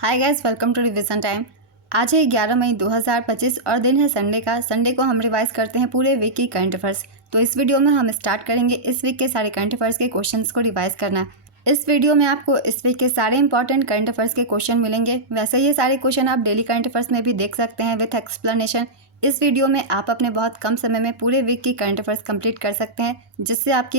Hi guys, welcome to revision time. आज है 11 मई 2025 और दिन है संडे का। संडे को हम रिवाइज करते हैं पूरे वीक की करंट अफेयर्स। तो इस वीडियो में हम स्टार्ट करेंगे इस वीक के सारे करंट अफेयर्स के क्वेश्चंस को रिवाइज करना। इस वीडियो में आपको इस वीक के सारे इंपॉर्टेंट करंट अफेयर्स के क्वेश्चन मिलेंगे। वैसे ये सारे क्वेश्चन आप डेली करंट अफेयर्स में भी देख सकते हैं विथ एक्सप्लेनेशन। इस वीडियो में आप अपने बहुत कम समय में पूरे वीक की करंट अफेयर्स कंप्लीट कर सकते हैं, जिससे आपकी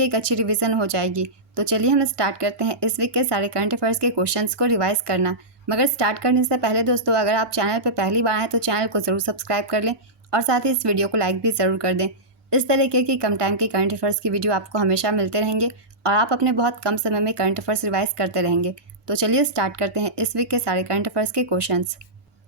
एक अच्छी रिवीजन हो जाएगी। तो चलिए हम स्टार्ट करते हैं इस वीक के सारे करंट अफेयर्स के क्वेश्चंस को रिवाइज करना। मगर स्टार्ट करने से पहले दोस्तों, अगर आप चैनल पर पहली बार आए तो चैनल को ज़रूर सब्सक्राइब कर लें और साथ ही इस वीडियो को लाइक भी ज़रूर कर दें। इस तरीके की कम टाइम की करंट अफेयर्स की वीडियो आपको हमेशा मिलते रहेंगे और आप अपने बहुत कम समय में करंट अफेयर्स रिवाइज करते रहेंगे। तो चलिए स्टार्ट करते हैं इस वीक के सारे करंट अफेयर्स के क्वेश्चंस।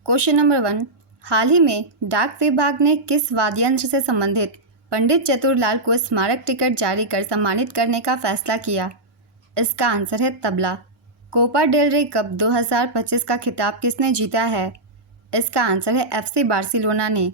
क्वेश्चन नंबर 1, हाल ही में डाक विभाग ने किस वाद्ययंत्र से संबंधित पंडित चतुरलाल को स्मारक टिकट जारी कर सम्मानित करने का फैसला किया? इसका आंसर है तबला। कोपा डेल रे कप 2025 का खिताब किसने जीता है? इसका आंसर है FC बार्सिलोना ने।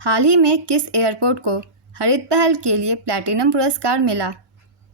हाल ही में किस एयरपोर्ट को हरित पहल के लिए प्लैटिनम पुरस्कार मिला?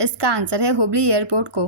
इसका आंसर है हुबली एयरपोर्ट को।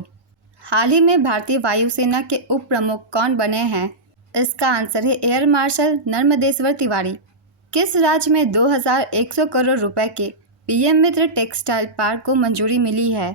हाल ही में भारतीय वायुसेना के उप प्रमुख कौन बने हैं? इसका आंसर है एयर मार्शल नर्मदेश्वर तिवारी। किस राज्य में 2100 करोड़ रुपए के PM मित्र टेक्सटाइल पार्क को मंजूरी मिली है?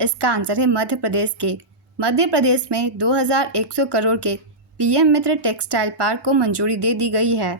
इसका आंसर है मध्य प्रदेश के। मध्य प्रदेश में 2100 करोड़ के PM मित्र टेक्सटाइल पार्क को मंजूरी दे दी गई है।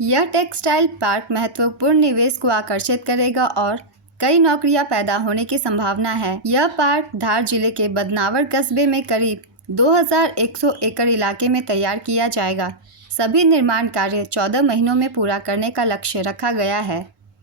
यह टेक्सटाइल पार्क महत्वपूर्ण निवेश को आकर्षित करेगा और कई नौकरियां पैदा होने की संभावना है। यह पार्क धार जिले के बदनावर कस्बे में करीब 2100 एकड़ इलाके में तैयार किया जाएगा। सभी निर्माण कार्य 14 महीनों में पूरा करने का लक्ष्य रखा गया है।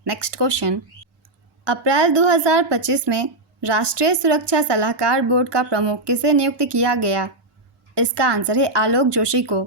नेक्स्ट क्वेश्चन, अप्रैल 2025 में राष्ट्रीय सुरक्षा सलाहकार बोर्ड का प्रमुख किसे नियुक्त किया गया? इसका आंसर है आलोक जोशी को।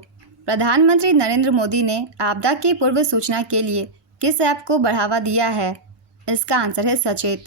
प्रधानमंत्री नरेंद्र मोदी ने आपदा की पूर्व सूचना के लिए किस ऐप को बढ़ावा दिया है? इसका आंसर है सचेत।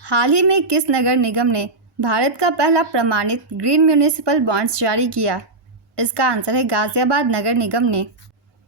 हाल ही में किस नगर निगम ने भारत का पहला प्रमाणित ग्रीन म्यूनिसिपल बॉन्ड्स जारी किया? इसका आंसर है गाजियाबाद नगर निगम ने।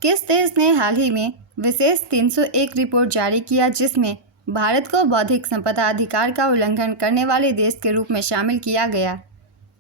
किस देश ने हाल ही में विशेष 301 रिपोर्ट जारी किया, जिसमें भारत को बौद्धिक संपदा अधिकार का उल्लंघन करने वाले देश के रूप में शामिल किया गया?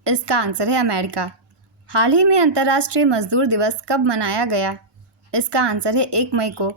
इसका आंसर है अमेरिका। हाल ही में अंतर्राष्ट्रीय मजदूर दिवस कब मनाया गया? इसका आंसर है 1 मई को।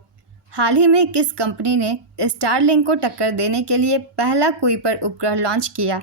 हाल ही में किस कंपनी ने स्टारलिंक को टक्कर देने के लिए पहला कुइपर उपग्रह लॉन्च किया?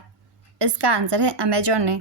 इसका आंसर है अमेजॉन ने।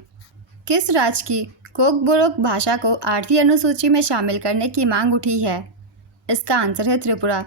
किस राज्य की कोकबोरोक भाषा को 8वीं अनुसूची में शामिल करने की मांग उठी है? इसका आंसर है त्रिपुरा।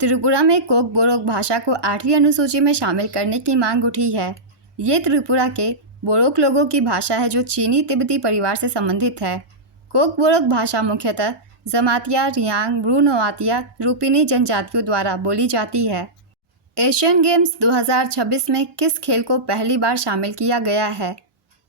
त्रिपुरा में कोकबोरोक भाषा को 8वीं अनुसूची में शामिल करने की मांग उठी है। ये त्रिपुरा के बोरोक लोगों की भाषा है जो चीनी तिब्बती परिवार से संबंधित है। कोकबोरोक भाषा मुख्यतः जमातिया, रियांग, ब्रू नवातिया, रूपिनी जनजातियों द्वारा बोली जाती है। एशियन गेम्स 2026 में किस खेल को पहली बार शामिल किया गया है?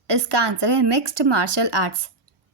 इसका आंसर है मिक्स्ड मार्शल आर्ट्स।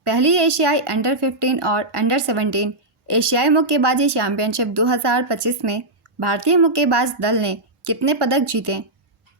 पहली एशियाई अंडर 15 और अंडर 17 एशियाई मुक्केबाजी चैंपियनशिप 2025 में भारतीय मुक्केबाज दल ने कितने पदक जीते?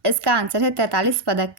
इसका आंसर है 43 पदक।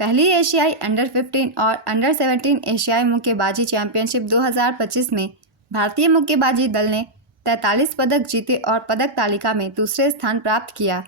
पहली एशियाई अंडर 15 और अंडर 17 एशियाई मुक्केबाजी चैंपियनशिप 2025 में भारतीय मुक्केबाजी दल ने 43 पदक जीते और पदक तालिका में दूसरे स्थान प्राप्त किया।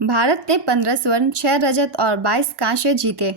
भारत ने 15 स्वर्ण, 6 रजत और 22 कांस्य जीते।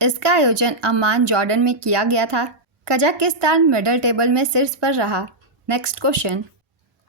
इसका आयोजन अम्मान, जॉर्डन में किया गया था। कजाकिस्तान मेडल टेबल में शीर्ष पर रहा। नेक्स्ट क्वेश्चन,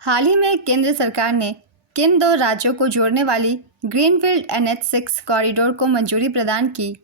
हाल ही में केंद्र सरकार ने किन 2 राज्यों को जोड़ने वाली ग्रीनफील्ड NH6 कॉरिडोर को मंजूरी प्रदान की?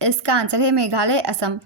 इसका आंसर है मेघालय, असम।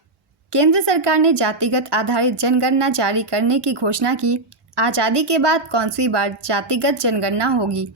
केंद्र सरकार ने जातिगत आधारित जनगणना जारी करने की घोषणा की। आज़ादी के बाद कौन सी बार जातिगत जनगणना होगी?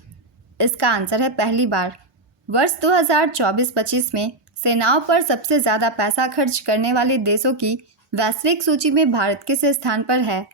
इसका आंसर है पहली बार। वर्ष 2024-25 में सेनाओं पर सबसे ज़्यादा पैसा खर्च करने वाले देशों की वैश्विक सूची में भारत किस स्थान पर है?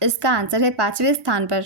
इसका आंसर है 5वें स्थान पर।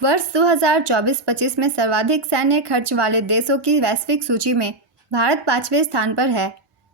वर्ष 2024-25 में सर्वाधिक सैन्य खर्च वाले देशों की वैश्विक सूची में भारत 5वें स्थान पर है।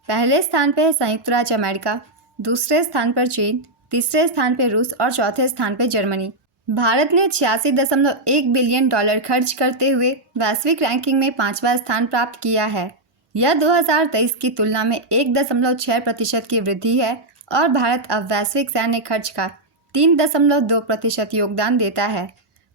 पहले स्थान पर है संयुक्त राज्य अमेरिका, दूसरे स्थान पर चीन, तीसरे स्थान पर रूस और चौथे स्थान पर जर्मनी। भारत ने $86.1 बिलियन खर्च करते हुए वैश्विक रैंकिंग में 5वां स्थान प्राप्त किया है। यह 2023 की तुलना में 1.6% की वृद्धि है और भारत अब वैश्विक सैन्य खर्च का 3.2% योगदान देता है।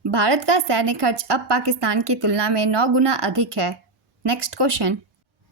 भारत का सैन्य खर्च अब पाकिस्तान की तुलना में 9 गुना अधिक है। नेक्स्ट क्वेश्चन,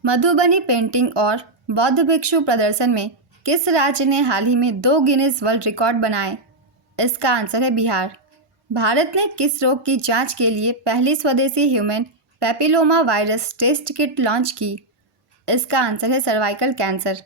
मधुबनी पेंटिंग और बौद्ध भिक्षु प्रदर्शन में किस राज्य ने हाल ही में 2 गिनीज वर्ल्ड रिकॉर्ड बनाए? इसका आंसर है बिहार। भारत ने किस रोग की जांच के लिए पहली स्वदेशी human papilloma virus test kit launch की? इसका आंसर है सर्वाइकल कैंसर।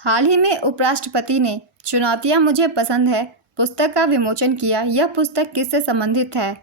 हाल ही में उपराष्ट्रपति ने चुनौतियां मुझे पसंद है पुस्तक का विमोचन किया। यह पुस्तक किससे संबंधित है?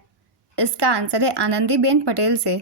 इसका आंसर है आनंदीबेन पटेल से।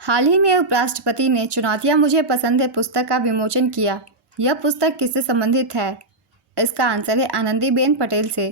हाल ही में उपराष्ट्रपति ने चुनौतियां मुझे पसंद है पुस्तक का विमोचन किया। यह पुस्तक किससे संबंधित है? इसका आंसर है आनंदीबेन पटेल से।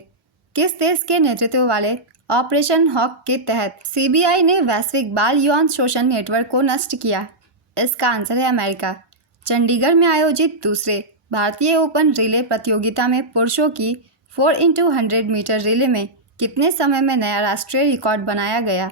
किस देश के नेतृत्व वाले ऑपरेशन हॉक के तहत सीबीआई ने वैश्विक बाल यौन शोषण नेटवर्क को नष्ट किया? इसका आंसर है अमेरिका। चंडीगढ़ में आयोजित दूसरे भारतीय ओपन रिले प्रतियोगिता में पुरुषों की 4x100 मीटर रिले में कितने समय में नया राष्ट्रीय रिकॉर्ड बनाया गया?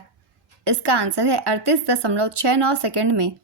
इसका आंसर है 38.69 सेकंड में।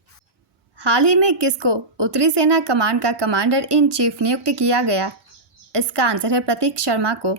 हाल ही में किसको उत्तरी सेना कमान का कमांडर इन चीफ नियुक्त किया गया? इसका आंसर है प्रतीक शर्मा को।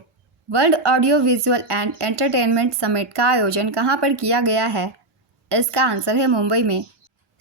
World audio visual and entertainment summit का आयोजन कहाँ पर किया गया है? इसका आंसर है मुंबई में।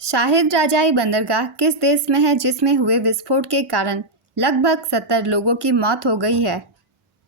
शाहिद राजाई बंदरगाह किस देश में है जिसमें हुए विस्फोट के कारण लगभग 70 लोगों की मौत हो गई है?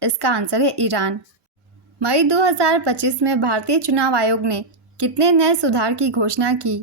इसका आंसर है ईरान। मई 2025 में भारतीय चुनाव आयोग ने कितने नए सुधार की घोषणा की?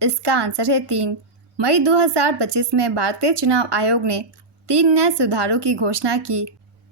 इसका आंसर है 3। मई 2025 में भारतीय चुनाव आयोग ने 3 नए सुधारों की घोषणा की।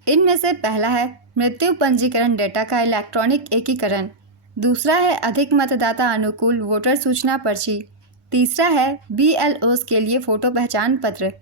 इनमें से पहला है मृत्यु पंजीकरण डेटा का इलेक्ट्रॉनिक एकीकरण, दूसरा है अधिक मतदाता अनुकूल वोटर सूचना पर्ची, तीसरा है BLOs के लिए फ़ोटो पहचान पत्र।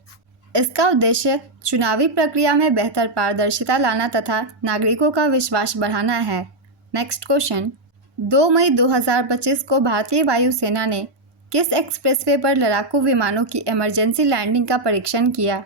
इसका उद्देश्य चुनावी प्रक्रिया में बेहतर पारदर्शिता लाना तथा नागरिकों का विश्वास बढ़ाना है। Next question. 2 मई 2025 को भारतीय वायुसेना ने किस एक्सप्रेसवे पर लड़ाकू विमानों की इमरजेंसी लैंडिंग का परीक्षण किया?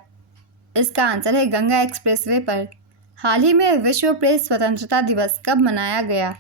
इसका आंसर है गंगा एक्सप्रेसवे पर। हाल ही में विश्व प्रेस स्वतंत्रता दिवस कब मनाया गया?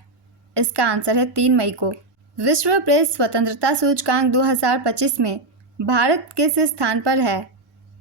इसका आंसर है 3 मई को। विश्व प्रेस स्वतंत्रता सूचकांक 2025 में भारत किस स्थान पर है?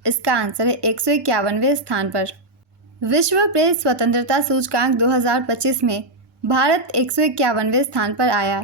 इसका आंसर है 151वें स्थान पर। विश्व प्रेस स्वतंत्रता सूचकांक 2025 में भारत 151वें स्थान पर आया।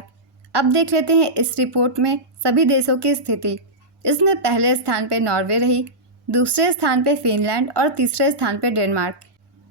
अब देख लेते हैं इस रिपोर्ट में सभी देशों की स्थिति। इसमें पहले स्थान पर नॉर्वे रही, दूसरे स्थान पर फिनलैंड और तीसरे स्थान पर डेनमार्क।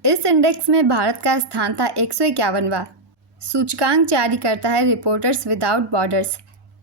इस इंडेक्स में भारत का स्थान था 151वां। सूचकांक जारी करता है रिपोर्टर्स विदाउट बॉर्डर्स।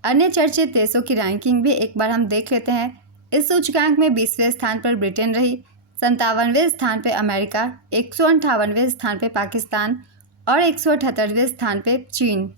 अन्य चर्चित देशों की रैंकिंग भी एक बार हम देख लेते हैं। इस सूचकांक में 20वें स्थान पर ब्रिटेन रही, 57वें स्थान पर अमेरिका, 158वें स्थान पर पाकिस्तान और 178वें स्थान पर चीन।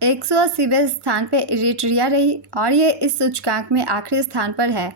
180वें स्थान पर इरिट्रिया रही और ये इस सूचकांक में आखिरी स्थान पर है।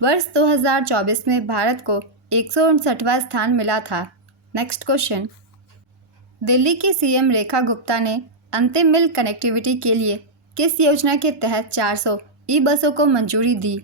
वर्ष 2024 में भारत को 159वां स्थान मिला था। Next question. दिल्ली की सीएम रेखा गुप्ता ने अंतिम मील कनेक्टिविटी के लिए किस योजना के तहत 400 ई बसों को मंजूरी दी?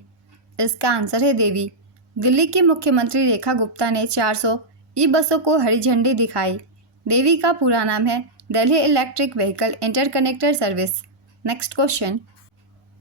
इसका आंसर है देवी। दिल्ली की मुख्यमंत्री रेखा गुप्ता ने 400 ई बसों को हरी झंडी दिखाई। देवी का पूरा नाम है Delhi electric vehicle interconnector service. Next question.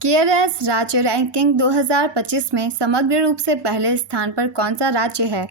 केयरएस राज्य रैंकिंग 2025 में समग्र रूप से पहले स्थान पर कौन सा राज्य है?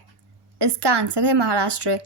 इसका आंसर है महाराष्ट्र।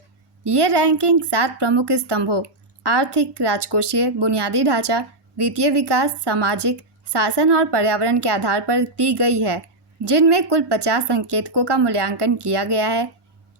ये रैंकिंग 7 प्रमुख स्तंभों आर्थिक, राजकोषीय, बुनियादी ढांचा, वित्तीय विकास, सामाजिक शासन और पर्यावरण के आधार पर दी गई है, जिनमें कुल 50 संकेतकों का मूल्यांकन किया गया है।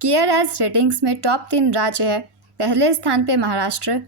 केयरएस रेटिंग्स में टॉप 3 राज्य है। पहले स्थान पे महाराष्ट्र,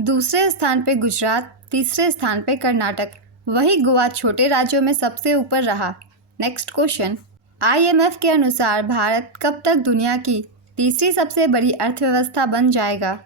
दूसरे स्थान पे गुजरात, तीसरे स्थान पे कर्नाटक। वही गोवा छोटे राज्यों में सबसे ऊपर रहा। Next question. IMF के अनुसार भारत कब तक दुनिया की तीसरी सबसे बड़ी अर्थव्यवस्था बन जाएगा?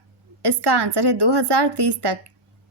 इसका आंसर है 2030 तक।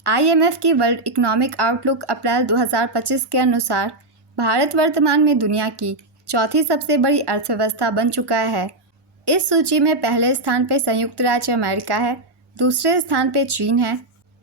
IMF की वर्ल्ड इकोनॉमिक आउटलुक अप्रैल 2025 के अनुसार भारत वर्तमान में दुनिया की चौथी सबसे बड़ी अर्थव्यवस्था बन चुका है। इस सूची में पहले स्थान पर संयुक्त राज्य अमेरिका है, दूसरे स्थान पर चीन है,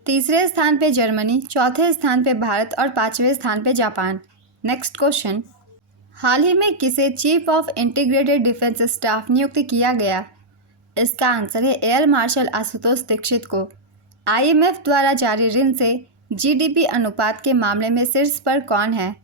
तीसरे स्थान पर जर्मनी, चौथे स्थान पर भारत और 5वें स्थान पर जापान। Next question. हाल ही में किसे chief of integrated defence staff नियुक्त किया गया? इसका आंसर है एयर मार्शल आशुतोष दीक्षित को। IMF द्वारा जारी ऋण से GDP अनुपात के मामले में शीर्ष पर कौन है?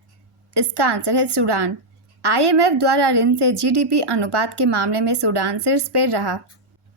इसका आंसर है सूडान। IMF द्वारा ऋण से GDP अनुपात के मामले में सूडान शीर्ष पर रहा।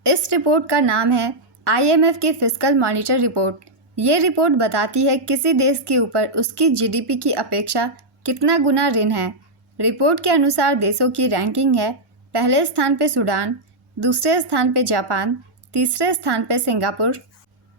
इस रिपोर्ट का नाम है IMF की फिस्कल मॉनिटर रिपोर्ट। ये रिपोर्ट बताती है किसी देश के ऊपर उसकी GDP की अपेक्षा कितना गुना ऋण है। रिपोर्ट के अनुसार देशों की रैंकिंग है। पहले स्थान पे सूडान, दूसरे स्थान पे जापान, तीसरे स्थान पे सिंगापुर।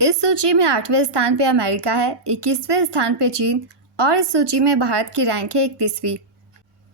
इस सूची में 8वें स्थान पे अमेरिका है, 21वें स्थान पे चीन और इस सूची में भारत की रैंक है 31वीं।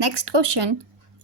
नेक्स्ट क्वेश्चन,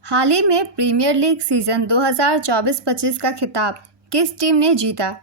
हाल ही में प्रीमियर लीग सीजन 2024-25 का खिताब किस टीम ने जीता?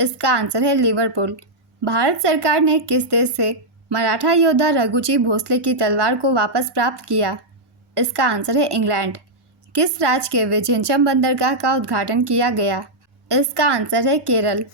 इसका आंसर है लिवरपूल। भारत सरकार ने किस देश से मराठा योद्धा रघुजी भोसले की तलवार को वापस प्राप्त किया? इसका आंसर है इंग्लैंड। किस राज्य के विझिंजम बंदरगाह का उद्घाटन किया गया? इसका आंसर है केरल।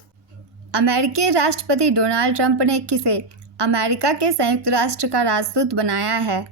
अमेरिकी राष्ट्रपति डोनाल्ड ट्रंप ने किसे अमेरिका के संयुक्त राष्ट्र का राजदूत बनाया है?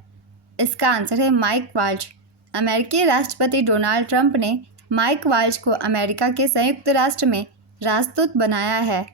इसका आंसर है माइक वाल्ज। अमेरिकी राष्ट्रपति डोनाल्ड ट्रंप ने माइक वाल्ज को अमेरिका के संयुक्त राष्ट्र में राजदूत बनाया है।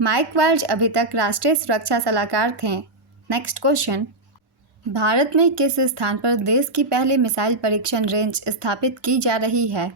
माइक वाल्ज अभी तक राष्ट्रीय सुरक्षा सलाहकार थे। नेक्स्ट क्वेश्चन, भारत में किस स्थान पर देश की पहली मिसाइल परीक्षण रेंज स्थापित की जा रही है?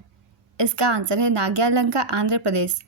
इसका आंसर है नाग्यालंका, आंध्र प्रदेश।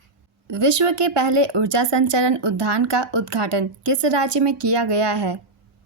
विश्व के पहले ऊर्जा संचरण उद्यान का उद्घाटन किस राज्य में किया गया है?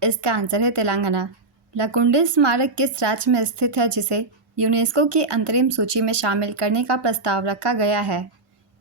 इसका आंसर है तेलंगाना। लकुंडी स्मारक किस राज्य में स्थित है जिसे यूनेस्को की अंतरिम सूची में शामिल करने का प्रस्ताव रखा गया है?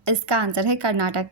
इसका आंसर है कर्नाटक।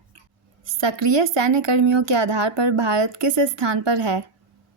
सक्रिय सैन्य कर्मियों के आधार पर भारत किस स्थान पर है?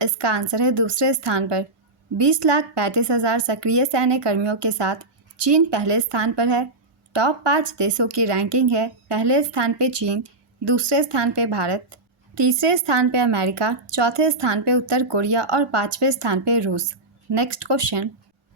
इसका आंसर है दूसरे स्थान पर। 20,35,000 सक्रिय सैन्य कर्मियों के साथ चीन पहले स्थान पर है। टॉप 5 देशों की रैंकिंग है, पहले स्थान पे चीन, दूसरे स्थान पे भारत, तीसरे स्थान पे अमेरिका, चौथे स्थान पे उत्तर कोरिया और 5वें स्थान पे रूस। नेक्स्ट क्वेश्चन,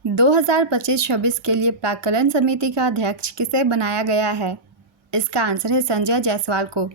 2025-26 के लिए प्राक्कलन समिति का अध्यक्ष किसे बनाया गया है? इसका आंसर है संजय जायसवाल को।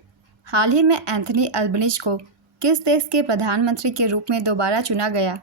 हाल ही में एंथनी अल्बनीज को किस देश के प्रधानमंत्री के रूप में दोबारा चुना गया?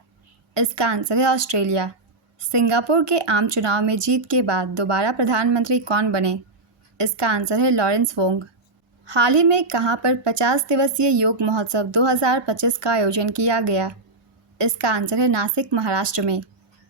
इसका आंसर है ऑस्ट्रेलिया। सिंगापुर के आम चुनाव में जीत के बाद दोबारा प्रधानमंत्री कौन बने? इसका आंसर है लॉरेंस वोंग। हाल ही में कहां पर 50 दिवसीय योग महोत्सव 2025 का आयोजन किया गया? इसका आंसर है नासिक, महाराष्ट्र में।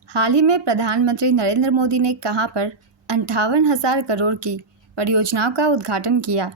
हाल ही में प्रधानमंत्री नरेंद्र मोदी ने कहां पर 58,000 करोड़ की परियोजनाओं का उद्घाटन किया?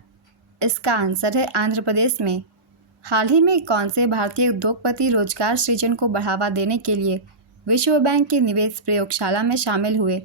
इसका आंसर है आंध्र प्रदेश में। हाल ही में कौन से भारतीय उद्योगपति रोजगार सृजन को बढ़ावा देने के लिए विश्व बैंक की निवेश प्रयोगशाला में शामिल हुए?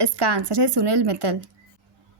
इसका आंसर है सुनील मित्तल।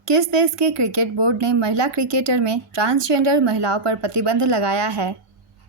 किस देश के क्रिकेट बोर्ड ने महिला क्रिकेटर में ट्रांसजेंडर महिलाओं पर प्रतिबंध लगाया है?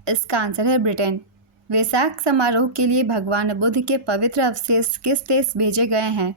इसका आंसर है ब्रिटेन। वैसाख समारोह के लिए भगवान बुद्ध के पवित्र अवशेष किस देश भेजे गए हैं?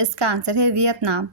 इसका आंसर है वियतनाम।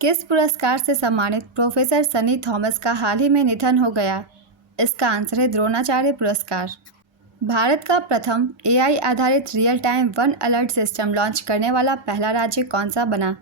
किस पुरस्कार से सम्मानित प्रोफेसर सनी थॉमस का हाल ही में निधन हो गया? इसका आंसर है द्रोणाचार्य पुरस्कार। भारत का प्रथम AI आधारित real time one alert system launch करने वाला पहला राज्य कौन सा बना?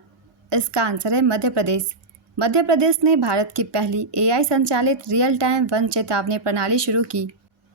इसका आंसर है मध्य प्रदेश। मध्य प्रदेश ने भारत की पहली AI संचालित रियल टाइम वन चेतावनी प्रणाली शुरू की।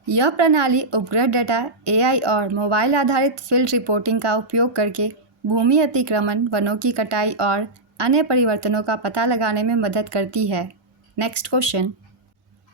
यह प्रणाली उपग्रह डाटा, AI और मोबाइल आधारित फील्ड रिपोर्टिंग का उपयोग करके भूमि अतिक्रमण, वनों की कटाई और अन्य परिवर्तनों का पता लगाने में मदद करती है। Next question,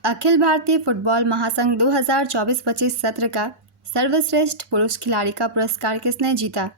Akhil Bharatiya football महासंघ 2024-25 सत्र का सर्वश्रेष्ठ पुरुष खिलाड़ी का पुरस्कार किसने जीता?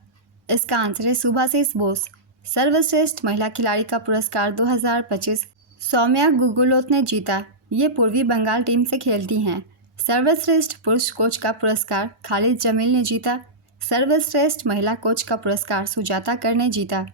इसका आंसर है सुभाषिस बोस। सर्वश्रेष्ठ महिला खिलाड़ी का पुरस्कार 2025 सौम्या गुगुलोत ने जीता। ये पूर्वी बंगाल टीम से खेलती हैं। सर्वश्रेष्ठ पुरुष कोच का पुरस्कार खालिद जमील ने जीता। सर्वश्रेष्ठ महिला कोच का पुरस्कार सुजाता कर ने जीता।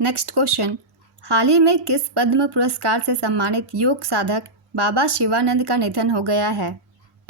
नेक्स्ट क्वेश्चन, हाल ही में किस पद्म पुरस्कार से सम्मानित योग साधक बाबा शिवानंद का निधन हो गया है?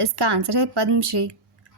इसका आंसर है पद्मश्री।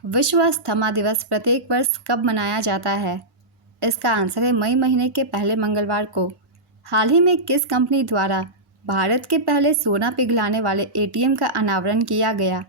विश्व अस्थमा दिवस प्रत्येक वर्ष कब मनाया जाता है? इसका आंसर है मई महीने के पहले मंगलवार को। हाल ही में किस कंपनी द्वारा भारत के पहले सोना पिघलाने वाले ATM का अनावरण किया गया?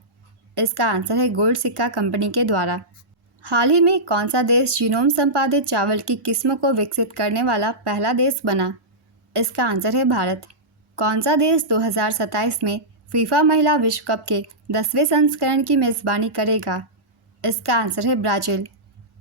इसका आंसर है गोल्ड सिक्का कंपनी के द्वारा। हाल ही में कौन सा देश जीनोम संपादित चावल की किस्म को विकसित करने वाला पहला देश बना? इसका आंसर है भारत। कौन सा देश 2027 में फीफा महिला विश्व कप के 10वें संस्करण की मेज़बानी करेगा? इसका आंसर है ब्राज़ील।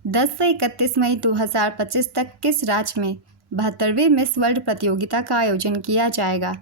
10 से 31 मई 2025 तक किस राज्य में 72वीं मिस वर्ल्ड प्रतियोगिता का आयोजन किया जाएगा?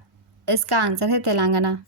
इसका आंसर है तेलंगाना।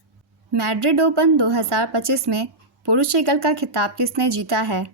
मैड्रिड ओपन 2025 में पुरुष एकल का खिताब किसने जीता है?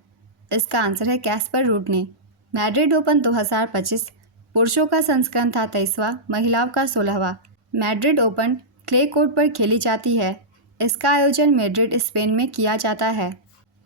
इसका आंसर है कैस्पर रूड ने। मैड्रिड ओपन 2025 पुरुषों का संस्करण था 23वां, महिलाओं का 16वां। मैड्रिड ओपन क्ले कोर्ट पर खेली जाती है। इसका आयोजन मैड्रिड, स्पेन में किया जाता है।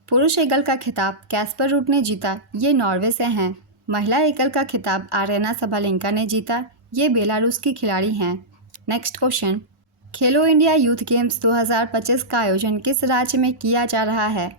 पुरुष एकल का खिताब कैस्पर रूड ने जीता, ये नॉर्वे से हैं। महिला एकल का खिताब आर्यना सबालेंका ने जीता, ये बेलारूस की खिलाड़ी हैं। नेक्स्ट क्वेश्चन, खेलो इंडिया यूथ गेम्स 2025 का आयोजन किस राज्य में किया जा रहा है?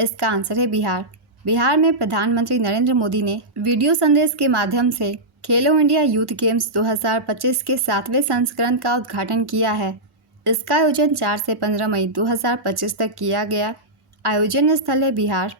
इसका आंसर है बिहार। बिहार में प्रधानमंत्री नरेंद्र मोदी ने वीडियो संदेश के माध्यम से खेलो इंडिया यूथ गेम्स 2025 के 7वें संस्करण का उद्घाटन किया है। इसका आयोजन 4 से 15 मई 2025 तक किया गया। आयोजन स्थल है बिहार।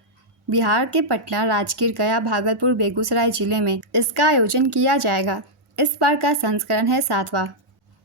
बिहार के पटना, राजगीर, गया, भागलपुर, बेगूसराय जिले में इसका आयोजन किया जाएगा। इस बार का संस्करण है 7वां।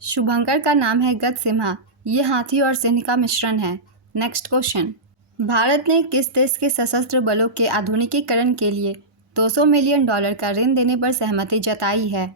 शुभंकर का नाम है गजसिम्हा। ये हाथी और सिंह का मिश्रण है। नेक्स्ट क्वेश्चन, भारत ने किस देश के सशस्त्र बलों के आधुनिकीकरण के लिए $200 मिलियन का ऋण देने पर सहमति जताई है?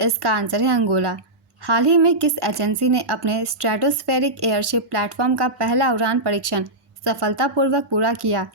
इसका आंसर है अंगोला। हाल ही में किस एजेंसी ने अपने स्ट्रेटोस्फेरिक एयरशिप प्लेटफॉर्म का पहला उड़ान परीक्षण सफलतापूर्वक पूरा किया?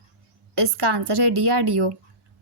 इसका आंसर है DRDO।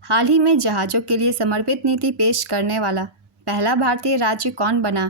हाल ही में जहाज़ों के लिए समर्पित नीति पेश करने वाला पहला भारतीय राज्य कौन बना?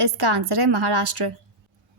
इसका आंसर है महाराष्ट्र।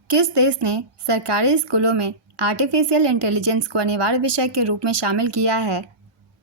किस देश ने सरकारी स्कूलों में आर्टिफिशियल इंटेलिजेंस को अनिवार्य विषय के रूप में शामिल किया है?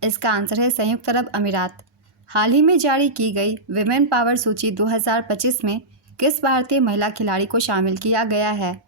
इसका आंसर है संयुक्त अरब अमीरात। हाल ही में जारी की गई विमेन पावर सूची 2025 में किस भारतीय महिला खिलाड़ी को शामिल किया गया है?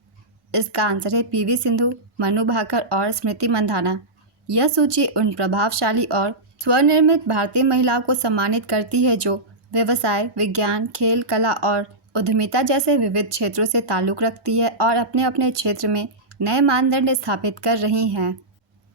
इसका आंसर है PV सिंधु, मनु भाकर और स्मृति मंधाना। यह सूची उन प्रभावशाली और स्वनिर्मित भारतीय महिलाओं को सम्मानित करती है जो व्यवसाय, विज्ञान, खेल, कला और उद्यमिता जैसे विविध क्षेत्रों से ताल्लुक़ रखती है और अपने अपने क्षेत्र में नए मानदंड स्थापित कर रही हैं।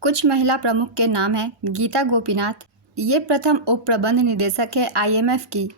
कुछ महिला प्रमुख के नाम हैं गीता गोपीनाथ, ये प्रथम उप प्रबंध निदेशक है IMF की।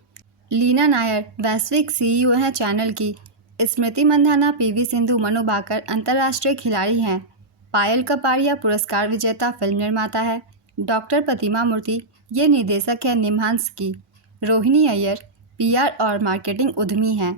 लीना नायर वैश्विक CEO हैं चैनल की। स्मृति मंधाना, PV सिंधु, मनु भाकर अंतर्राष्ट्रीय खिलाड़ी हैं। पायल कपाड़िया पुरस्कार विजेता फिल्म निर्माता है। डॉक्टर प्रतिमा मूर्ति ये निदेशक है निम्हांस की। रोहिणी अय्यर PR और मार्केटिंग उद्यमी हैं।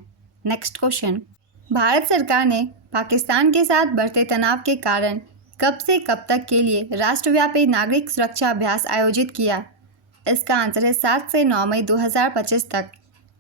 नेक्स्ट क्वेश्चन, भारत सरकार ने पाकिस्तान के साथ बढ़ते तनाव के कारण कब से कब तक के लिए राष्ट्रव्यापी नागरिक सुरक्षा अभ्यास आयोजित किया? इसका आंसर है 7 से 9 मई 2025 तक।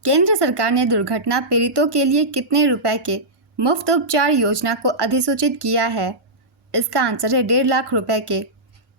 केंद्र सरकार ने दुर्घटना पीड़ितों के लिए कितने रुपए के मुफ्त उपचार योजना को अधिसूचित किया है? इसका आंसर है 1.5 लाख रुपए के।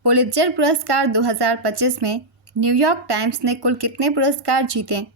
पुलित्जर पुरस्कार 2025 में न्यूयॉर्क टाइम्स ने कुल कितने पुरस्कार जीते?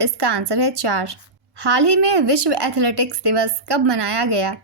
इसका आंसर है 4। हाल ही में विश्व एथलेटिक्स दिवस कब मनाया गया?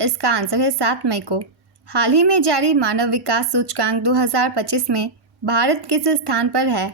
इसका आंसर है 7 मई को। हाल ही में जारी मानव विकास सूचकांक 2025 में भारत किस स्थान पर है?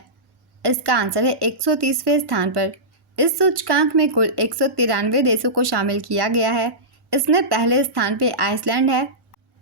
इसका आंसर है 130वें स्थान पर। इस सूचकांक में कुल 193 देशों को शामिल किया गया है। इसमें पहले स्थान पे आइसलैंड है,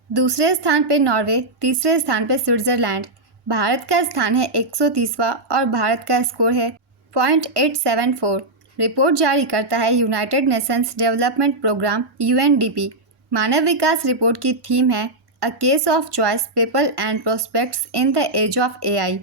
दूसरे स्थान पे नॉर्वे, तीसरे स्थान पे स्विट्ज़रलैंड। भारत का स्थान है 130वां और भारत का स्कोर है 0.874। रिपोर्ट जारी करता है United Nations Development Programme UNDP। मानव विकास रिपोर्ट की थीम है a case of choice, people and prospects in the age of AI।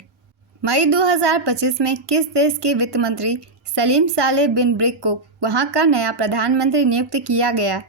मई 2025 में किस देश के वित्त मंत्री सलीम सालेह बिन ब्रिक को वहां का नया प्रधानमंत्री नियुक्त किया गया?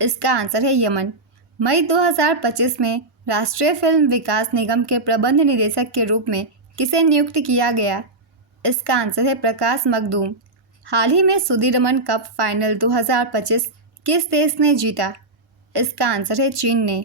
इसका आंसर है यमन। मई 2025 में राष्ट्रीय फिल्म विकास निगम के प्रबंध निदेशक के रूप में किसे नियुक्त किया गया? इसका आंसर है प्रकाश मखदूम। हाल ही में सुदीरमन कप फाइनल 2025 किस देश ने जीता? इसका आंसर है चीन ने।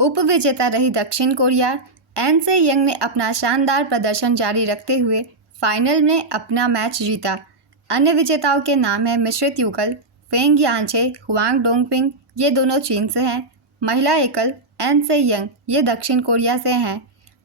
उप विजेता रही दक्षिण कोरिया। एन से यंग ने अपना शानदार प्रदर्शन जारी रखते हुए फाइनल में अपना मैच जीता। अन्य विजेताओं के नाम हैं मिश्रित युगल, फेंग यांचे, हुआंग डोंगपिंग, ये दोनों चीन से हैं। महिला एकल एन से यंग ये दक्षिण कोरिया से हैं।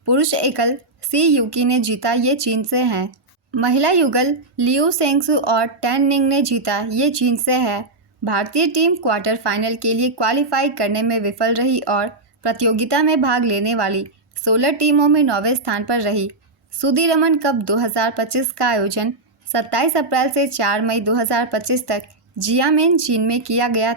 पुरुष एकल सी यूकी ने जीता, ये चीन से हैं। महिला युगल लियू सेंगसू और टैन निंग ने जीता, ये चीन से है। भारतीय टीम क्वार्टर फाइनल के लिए क्वालिफाई करने में विफल रही और प्रतियोगिता में भाग लेने वाली 16 टीमों में 9वें स्थान पर रही। सुदीरमन कप 2025 का आयोजन 27 अप्रैल से 4 मई 2025 तक जियामिन, चीन में किया गया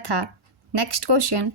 था। नेक्स्ट क्वेश्चन,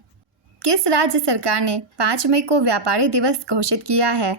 किस राज्य सरकार ने 5 मई को व्यापारी दिवस घोषित किया है?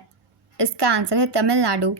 इसका आंसर है तमिलनाडु।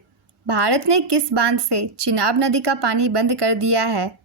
भारत ने किस बांध से चिनाब नदी का पानी बंद कर दिया है?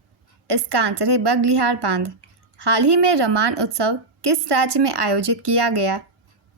इसका आंसर है बगलिहार बांध। हाल ही में रमान उत्सव किस राज्य में आयोजित किया गया?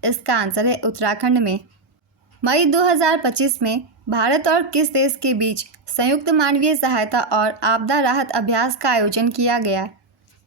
इसका आंसर है उत्तराखंड में। मई 2025 में भारत और किस देश के बीच संयुक्त मानवीय सहायता और आपदा राहत अभ्यास का आयोजन किया गया?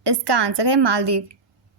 इसका आंसर है मालदीव।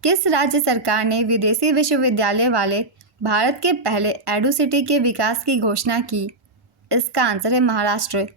किस राज्य सरकार ने विदेशी विश्वविद्यालय वाले भारत के पहले एडुसिटी के विकास की घोषणा की? इसका आंसर है महाराष्ट्र।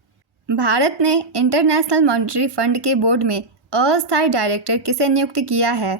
भारत ने इंटरनेशनल मॉनेटरी फंड के बोर्ड में अस्थायी डायरेक्टर किसे नियुक्त किया है?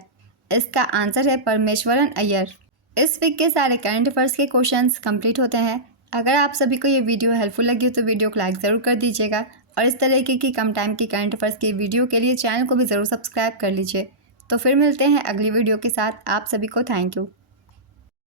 इसका आंसर है परमेश्वरन अय्यर। इस वीक के सारे करंट अफेयर्स के क्वेश्चंस कंप्लीट होते हैं। अगर आप सभी को ये वीडियो हेल्पफुल लगी हो तो वीडियो को लाइक ज़रूर कर दीजिएगा और इस तरीके की कम टाइम की करंट अफेयर्स की वीडियो के लिए चैनल को भी ज़रूर सब्सक्राइब कर लीजिए। तो फिर मिलते हैं अगली वीडियो के साथ। आप सभी को थैंक यू।